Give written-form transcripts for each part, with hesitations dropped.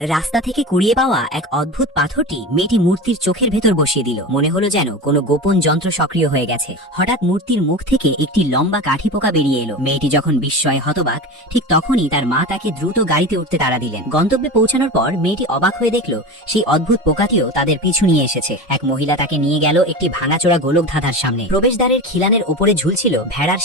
রাস্তা থেকে কুড়িয়ে পাওয়া এক অদ্ভুত পাথরটি মেয়েটি মূর্তির চোখের ভেতর বসিয়ে দিল। মনে হলো যেন কোনো গোপন যন্ত্র সক্রিয় হয়ে গেছে। হঠাৎ মূর্তির মুখ থেকে একটি লম্বা কাঠি পোকা বেরিয়ে এলো। মেয়েটি যখন বিস্ময়ে হতবাক, ঠিক তখনই তার মা তাকে দ্রুত গাড়িতে উঠতে তাড়া দিলেন। গন্তব্যে পৌঁছানোর পর মেয়েটি অবাক হয়ে দেখল সেই অদ্ভুত পোকাটিও তাদের পিছু নিয়ে এসেছে। এক মহিলা তাকে নিয়ে গেল একটি ভাঙাচোরা গোলক ধাঁধার সামনে। প্রবেশদ্বারের খিলানের ওপরে ঝুলছিল ভেড়ার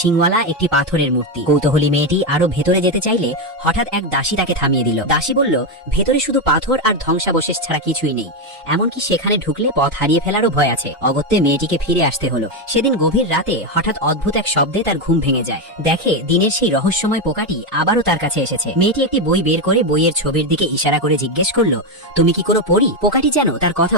শিংওয়ালা একটি পাথরের মূর্তি। কৌতূহলী মেয়েটি আরো ভেতরে যেতে চাইলে হঠাৎ এক দাসী তাকে থামিয়ে দিল। দাসী বলল, ভেতরে শুধু পাথর আর ধ্বংসাবশেষ ছাড়া কিছুই নেই। এমনকি সেখানে ঢুকলে পথ হারিয়ে ফেলারও ভয় আছে। অগত্যে মেয়েটিকে ফিরে আসতে হলো। সেদিন গভীর রাতে হঠাৎ অদ্ভুত এক শব্দে তার ঘুম ভেঙে যায়। দেখে দিনের সেই রহস্যময় পোকাটি আবারও তার কাছে এসেছে। মেয়েটি একটি বই বের করে বইয়ের ছবির দিকে ইশারা করে জিজ্ঞেস করলো, তুমি কি কোনো পরী? পোকাটি যেন তার কথা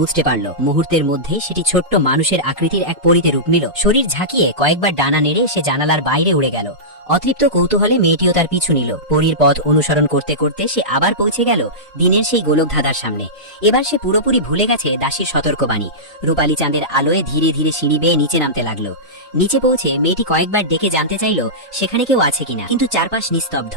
বুঝতে পারলো। মুহূর্তের মধ্যে সেটি ছোট্ট মানুষের আকৃতির এক পরীতে রূপ নিল। শরীর ঝাঁকিয়ে কয়েকবার ডানা নেড়ে সে জানালার বাইরে উড়ে গেল। অতৃপ্ত কৌতূহলে মেয়েটিও তার পিছু নিল। পরীর পথ অনুসরণ করতে করতে সে আবার পৌঁছে গেল দিনের সেই গোলক ধাঁধার সামনে। এবার সে পুরোপুরি ভুলে গেছে দাসীর সতর্কবাণী। রূপালী চাঁদের আলোয় ধীরে ধীরে সিঁড়ি বেয়ে নিচে নামতে লাগলো। নিচে পৌঁছে মেয়েটি কয়েকবার ডেকে জানতে চাইল সেখানে কেউ আছে কিনা, কিন্তু চারপাশ নিস্তব্ধ,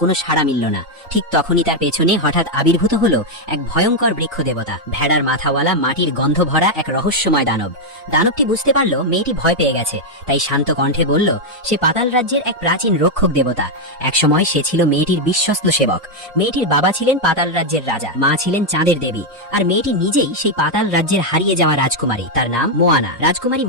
কোনো সাড়া মিলল না। ঠিক তখনই তার পেছনে হঠাৎ আবির্ভূত হলো এক ভয়ঙ্কর বৃক্ষ দেবতা। ভেড়ার মাথাওয়ালা, মাটির গন্ধ ভরা এক রহস্যময় দানব। দানবটি বুঝতে পারলো মেয়েটি ভয় পেয়ে গেছে, তাই শান্ত কণ্ঠে বলল সে পাতাল রাজ্যের এক প্রাচীন রক্ষক দেবতা। একসময় সে ছিল মেয়েটির বিশ্বস্ত সেবক। মেয়েটির বাবা ছিলেন পাতাল রাজ্যের রাজা, মা ছিলেন চাঁদের দেবী, আর মেয়েটি নিজেই সেই পাতাল রাজ্যের হারিয়ে যাওয়া রাজকুমারী। তার নাম মোয়ানা। রাজকুমারী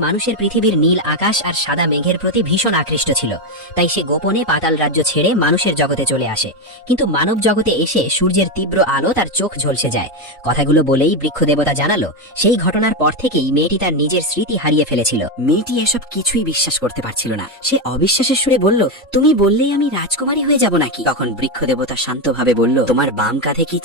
মানুষের পৃথিবীর নীল আকাশ আর সাদা মেঘের প্রতি ভীষণ আকৃষ্ট ছিল, তাই সে গোপনে পাতাল রাজ্য ছেড়ে মানুষের জগতে চলে আসে। কিন্তু মানব জগতে এসে সূর্যের তীব্র আলো তার চোখ ঝলসে যায়। কথাগুলো বলেই বৃক্ষ দেবতা জানালো সেই ঘটনার পর থেকেই মেয়েটি তার নিজের স্মৃতি হারিয়ে ফেলেছিল। মেয়েটি এসব কিছুই বিশ্বাস করতে পারছিল না। সে অবিশ্বাসের সুরে বলল, তুমি বললেই আমি রাজকুমারী হয়ে যাব নাকি? তখন বৃক্ষ দেবতা শান্তভাবে বলল, তোমার বাম কাঁধে কি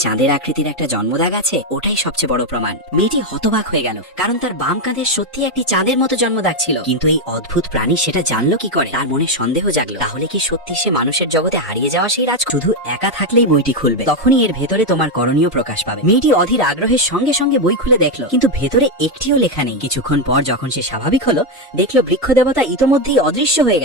চাঁদের আকৃতির একটা জন্মদাগ আছে? ওটাই সবচেয়ে বড় প্রমাণ। মেয়েটি হতবাক হয়ে গেল, কারণ তার বাম কাঁধে সত্যি একটি চাঁদের মতো জন্মদাগ ছিল। কিন্তু এই অদ্ভুত প্রাণী সেটা জানলো কি করে? তার মনে সন্দেহ জাগলো, তাহলে কি সত্যি সে মানুষের জগতে হারিয়ে যাওয়া সেই রাজ? শুধু একা থাকলেই বইটি খুলবে, তখনই এর ভেতরে তোমার করণীয় প্রকাশ পাবে। মেয়েটি অধীর আগ্রহের সঙ্গে সঙ্গে বই খুলে দেখলো, কিন্তু ভেতরে একটিও লেখা নেই। কিছুক্ষণ পর যখন সে স্বাভাবিক হলো, দেখলো বৃক্ষ দেবতা ইতোমধ্যেই অদৃশ্য হয়ে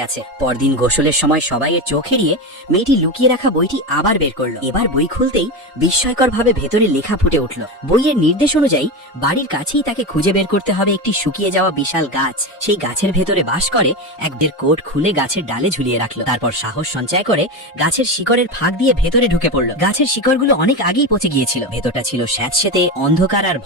গেছে। পরদিন গোসলের সময় সবাইয়ের চোখ এড়িয়ে মেয়েটি লুকিয়ে রাখা বইটি আবার বের করলো। এবার বই খুলতেই বিস্ময়কর ভাবে ভেতরে লেখা ফুটে উঠল। বইয়ের নির্দেশ অনুযায়ী বাড়ির কাছেই তাকে খুঁজে বের করতে হবে একটি শুকিয়ে যাওয়া বিশাল গাছ। সেই গাছের ভেতরে বাস করে একদের কোট খুলে গাছের ডালে ঝুলিয়ে রাখলো। তারপর সাহস সঞ্চয় করে গাছের শিকড়ের ফাঁক দিয়ে ভেতরে ঢুকে পড়লো। গাছের শিকড়গুলো অনেক আগেই পচে গিয়েছিল। ভেতরটা ছিল স্যাঁতসেঁতে, অন্ধকার আর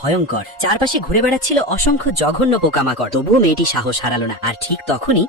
ভয়ঙ্কর। চারপাশে ঘুরে বেড়াচ্ছিল অসংখ্য জঘন্য পোকামাকড়। তবুও মেয়েটি সাহস হারালো না। আর ঠিক তখনই